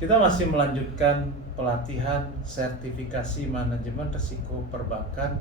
Kita masih melanjutkan pelatihan sertifikasi manajemen risiko perbankan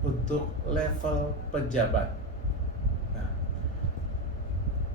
untuk level pejabat. Nah,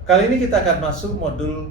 kali ini kita akan masuk modul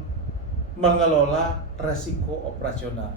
mengelola risiko operasional.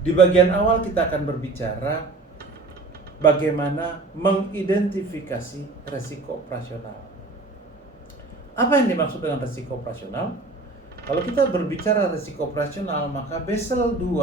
Di bagian awal kita akan berbicara bagaimana mengidentifikasi risiko operasional. Apa yang dimaksud dengan risiko operasional? Kalau kita berbicara risiko operasional, maka Basel II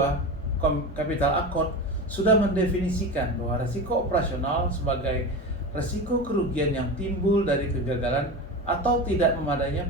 Capital Accord sudah mendefinisikan bahwa risiko operasional sebagai risiko kerugian yang timbul dari kegagalan atau tidak memadainya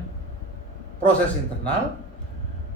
proses internal,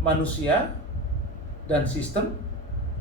manusia, dan sistem,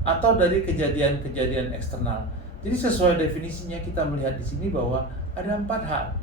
atau dari kejadian-kejadian eksternal. Jadi sesuai definisinya kita melihat di sini bahwa ada 4 hal.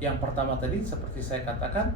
Yang pertama tadi seperti saya katakan,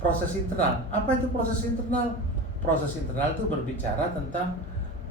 proses internal. Apa itu proses internal? Proses internal itu berbicara tentang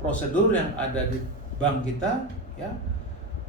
prosedur yang ada di bank kita, ya,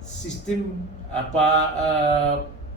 sistem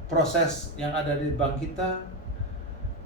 proses yang ada di bank kita.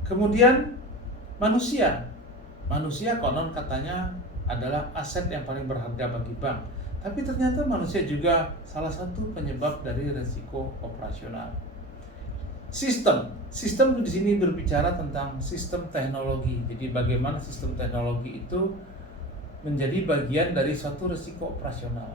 Kemudian manusia konon katanya adalah aset yang paling berharga bagi bank. Tapi ternyata manusia juga salah satu penyebab dari risiko operasional. Sistem di sini berbicara tentang sistem teknologi. Jadi bagaimana sistem teknologi itu menjadi bagian dari suatu risiko operasional,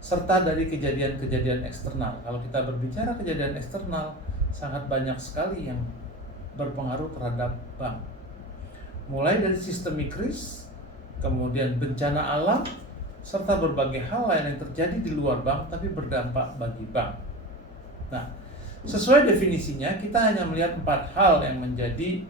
serta dari kejadian-kejadian eksternal. Kalau kita berbicara kejadian eksternal, sangat banyak sekali yang berpengaruh terhadap bank. Mulai dari systemic risk, kemudian bencana alam, serta berbagai hal lain yang terjadi di luar bank tapi berdampak bagi bank. Nah, sesuai definisinya, kita hanya melihat 4 hal yang menjadi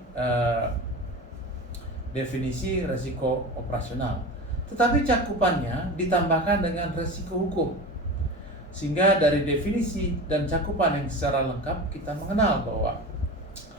definisi risiko operasional. Tetapi cakupannya ditambahkan dengan risiko hukum. Sehingga dari definisi dan cakupan yang secara lengkap, kita mengenal bahwa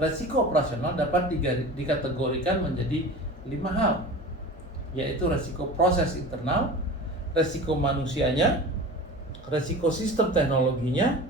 risiko operasional dapat dikategorikan menjadi 5 hal, yaitu risiko proses internal, risiko manusianya, risiko sistem teknologinya,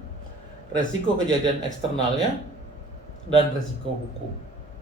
resiko kejadian eksternalnya, dan resiko hukum.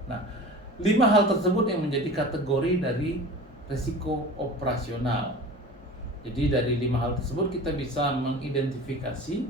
Nah, 5 hal tersebut yang menjadi kategori dari resiko operasional. Jadi dari 5 hal tersebut kita bisa mengidentifikasi.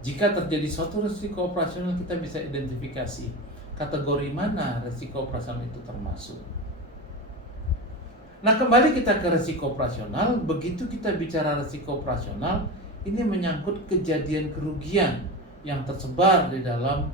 Jika terjadi suatu resiko operasional, kita bisa identifikasi kategori mana resiko operasional itu termasuk. Nah, kembali kita ke resiko operasional. Begitu kita bicara resiko operasional, ini menyangkut kejadian kerugian yang tersebar di dalam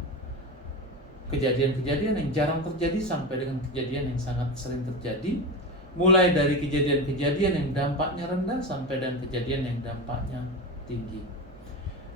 kejadian-kejadian yang jarang terjadi sampai dengan kejadian yang sangat sering terjadi, mulai dari kejadian-kejadian yang dampaknya rendah sampai dengan kejadian yang dampaknya tinggi.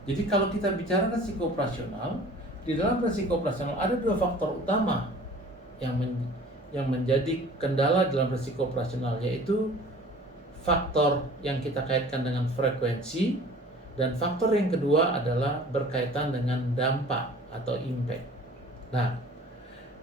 Jadi kalau kita bicara risiko operasional, di dalam risiko operasional ada 2 faktor utama yang menjadi kendala dalam risiko operasional, yaitu faktor yang kita kaitkan dengan frekuensi, dan faktor yang kedua adalah berkaitan dengan dampak atau impact. Nah,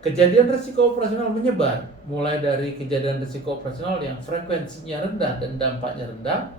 kejadian risiko operasional menyebar mulai dari kejadian risiko operasional yang frekuensinya rendah dan dampaknya rendah,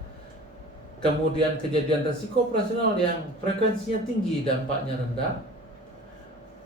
kemudian kejadian risiko operasional yang frekuensinya tinggi, dampaknya rendah,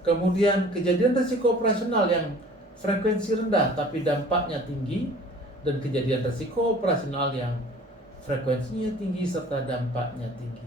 kemudian kejadian risiko operasional yang frekuensi rendah tapi dampaknya tinggi, dan kejadian risiko operasional yang frekuensinya tinggi serta dampaknya tinggi.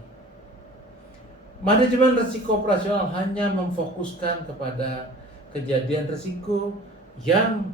Manajemen risiko operasional hanya memfokuskan kepada kejadian risiko yang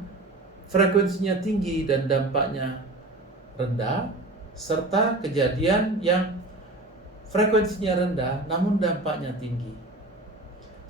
frekuensinya tinggi dan dampaknya rendah, serta kejadian yang frekuensinya rendah namun dampaknya tinggi.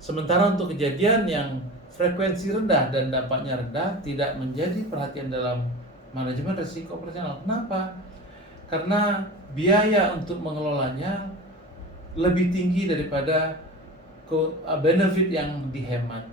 Sementara untuk kejadian yang frekuensi rendah dan dampaknya rendah tidak menjadi perhatian dalam manajemen risiko operasional. Kenapa? Karena biaya untuk mengelolanya lebih tinggi daripada benefit yang dihemat.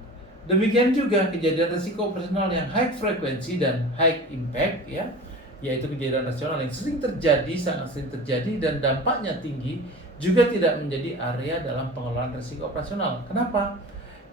Demikian juga kejadian risiko operasional yang high frekuensi dan high impact, ya, yaitu kejadian nasional yang sering terjadi, sangat sering terjadi dan dampaknya tinggi, juga tidak menjadi area dalam pengelolaan risiko operasional. Kenapa?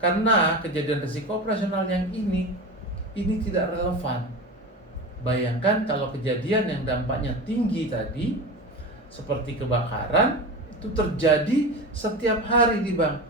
Karena kejadian risiko operasional yang ini tidak relevan. Bayangkan kalau kejadian yang dampaknya tinggi tadi, seperti kebakaran, itu terjadi setiap hari di bank,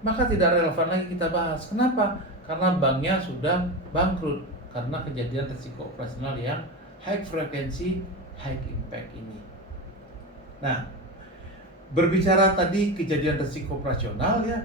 maka tidak relevan lagi kita bahas. Kenapa? Karena banknya sudah bangkrut karena kejadian risiko operasional yang high frekuensi high impact ini. Nah, berbicara tadi kejadian risiko operasional ya,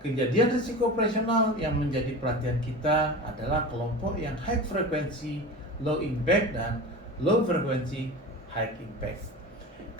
kejadian risiko operasional yang menjadi perhatian kita adalah kelompok yang high frequency, low impact, dan low frequency, high impact.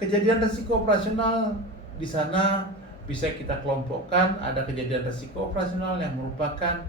Kejadian risiko operasional di sana bisa kita kelompokkan, ada kejadian risiko operasional yang merupakan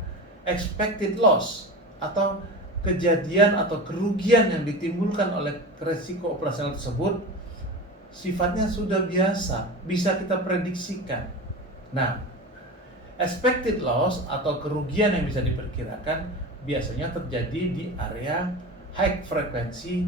expected loss atau kejadian atau kerugian yang ditimbulkan oleh risiko operasional tersebut sifatnya sudah biasa, bisa kita prediksikan. Nah, expected loss atau kerugian yang bisa diperkirakan biasanya terjadi di area high frequency,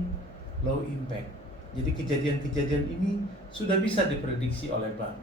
low impact. Jadi kejadian-kejadian ini sudah bisa diprediksi oleh bank.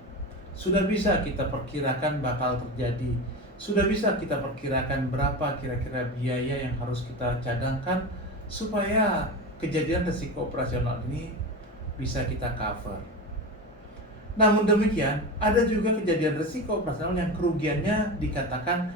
Sudah bisa kita perkirakan bakal terjadi. Sudah bisa kita perkirakan berapa kira-kira biaya yang harus kita cadangkan supaya kejadian risiko operasional ini bisa kita cover. Namun demikian, ada juga kejadian risiko operasional yang kerugiannya dikatakan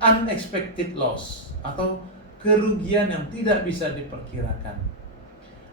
unexpected loss atau kerugian yang tidak bisa diperkirakan.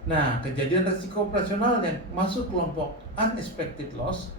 Nah, kejadian risiko operasional yang masuk kelompok unexpected loss,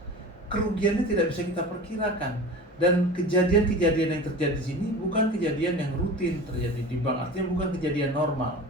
kerugiannya tidak bisa kita perkirakan. Dan kejadian-kejadian yang terjadi di sini bukan kejadian yang rutin terjadi di bank, artinya bukan kejadian normal.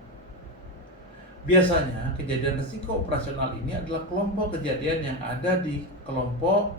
Biasanya kejadian risiko operasional ini adalah kelompok kejadian yang ada di kelompok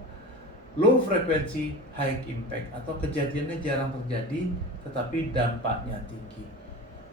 low frequency, high impact, atau kejadiannya jarang terjadi tetapi dampaknya tinggi.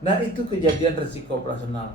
Nah, itu kejadian risiko operasional.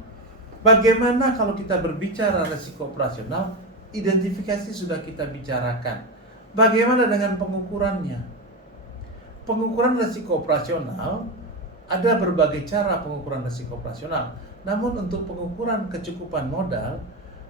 Bagaimana kalau kita berbicara risiko operasional? Identifikasi sudah kita bicarakan. Bagaimana dengan pengukurannya? Pengukuran risiko operasional, ada berbagai cara pengukuran risiko operasional. Namun untuk pengukuran kecukupan modal,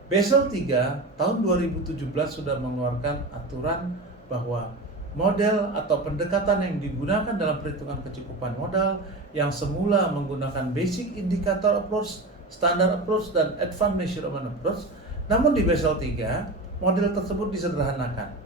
Basel III tahun 2017 sudah mengeluarkan aturan bahwa model atau pendekatan yang digunakan dalam perhitungan kecukupan modal yang semula menggunakan basic indicator approach, standard approach, dan advanced measurement approach, namun di Basel III model tersebut disederhanakan.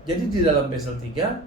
Jadi di dalam Basel III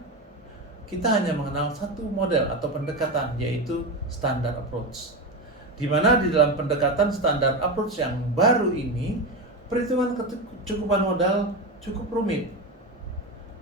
kita hanya mengenal satu model atau pendekatan, yaitu standard approach. Di mana di dalam pendekatan standard approach yang baru ini, perhitungan kecukupan modal cukup rumit.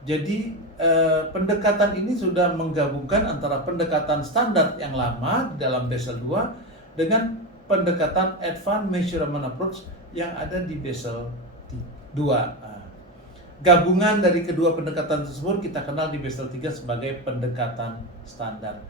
Jadi pendekatan ini sudah menggabungkan antara pendekatan standar yang lama di dalam Basel II dengan pendekatan advanced measurement approach yang ada di Basel II. Gabungan dari kedua pendekatan tersebut kita kenal di Basel III sebagai pendekatan standar.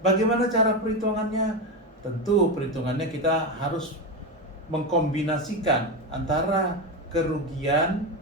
Bagaimana cara perhitungannya? Tentu perhitungannya kita harus mengkombinasikan antara kerugian,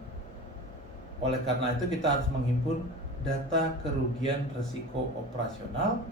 oleh karena itu kita harus menghimpun data kerugian risiko operasional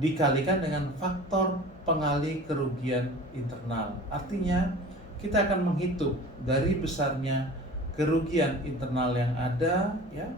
dikalikan dengan faktor pengali kerugian internal. Artinya kita akan menghitung dari besarnya kerugian internal yang ada, ya.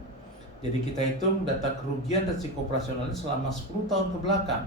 Jadi kita hitung data kerugian risiko operasional ini selama 10 tahun ke belakang.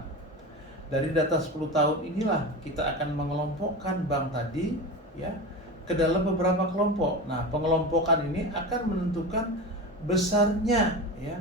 Dari data 10 tahun inilah kita akan mengelompokkan bank tadi, ya, ke dalam beberapa kelompok. Nah, pengelompokan ini akan menentukan besarnya, ya,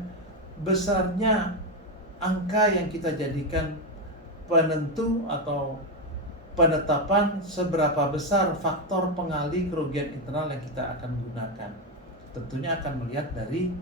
besarnya angka yang kita jadikan penentu atau penetapan seberapa besar faktor pengali kerugian internal yang kita akan gunakan. Tentunya akan melihat dari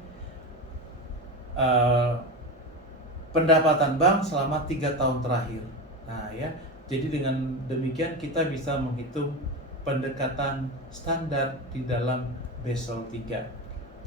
pendapatan bank selama 3 tahun terakhir. Nah, ya, jadi dengan demikian kita bisa menghitung pendekatan standar di dalam Basel III.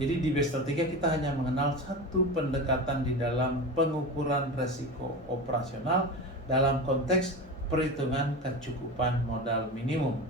Jadi di Basel III kita hanya mengenal satu pendekatan di dalam pengukuran risiko operasional dalam konteks perhitungan kecukupan modal minimum.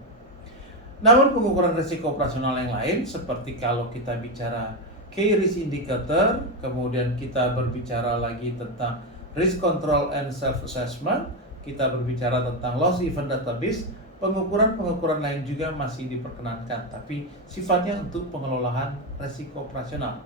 Namun pengukuran risiko operasional yang lain seperti kalau kita bicara key risk indicator, kemudian kita berbicara lagi tentang risk control and self assessment, kita berbicara tentang loss event database, pengukuran lain juga masih diperkenankan, tapi sifatnya untuk pengelolaan risiko operasional.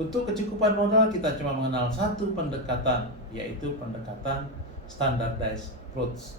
Untuk kecukupan modal kita cuma mengenal satu pendekatan, yaitu pendekatan standardized approach.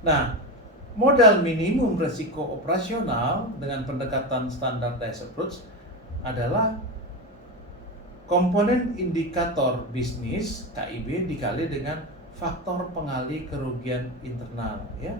Nah, modal minimum risiko operasional dengan pendekatan standardized approach adalah komponen indikator bisnis KIB dikali dengan faktor pengali kerugian internal, ya.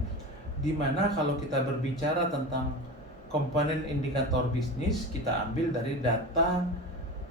di mana kalau kita berbicara tentang komponen indikator bisnis, kita ambil dari data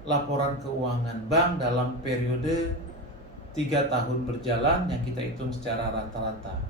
laporan keuangan bank dalam periode 3 tahun berjalan yang kita hitung secara rata-rata.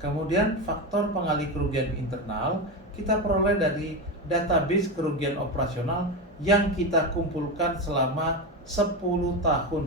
Kemudian faktor pengalih kerugian internal kita peroleh dari database kerugian operasional yang kita kumpulkan selama 10 tahun,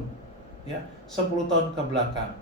ya, 10 tahun ke belakang.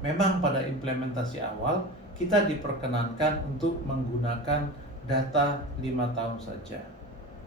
Memang pada implementasi awal kita diperkenankan untuk menggunakan data 5 tahun saja.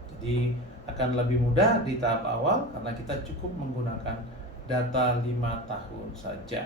Jadi akan lebih mudah di tahap awal karena kita cukup menggunakan data 5 tahun saja.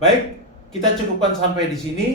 Baik, kita cukupkan sampai di sini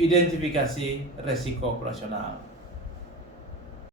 identifikasi resiko operasional.